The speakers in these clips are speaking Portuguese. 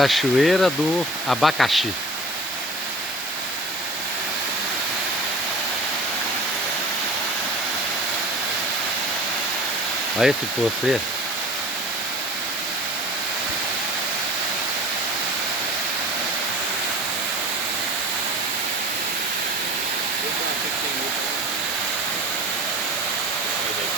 Cachoeira do Abacaxi. Olha esse poço aí.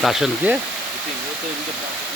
Tá achando o quê? Tem outra ainda pra...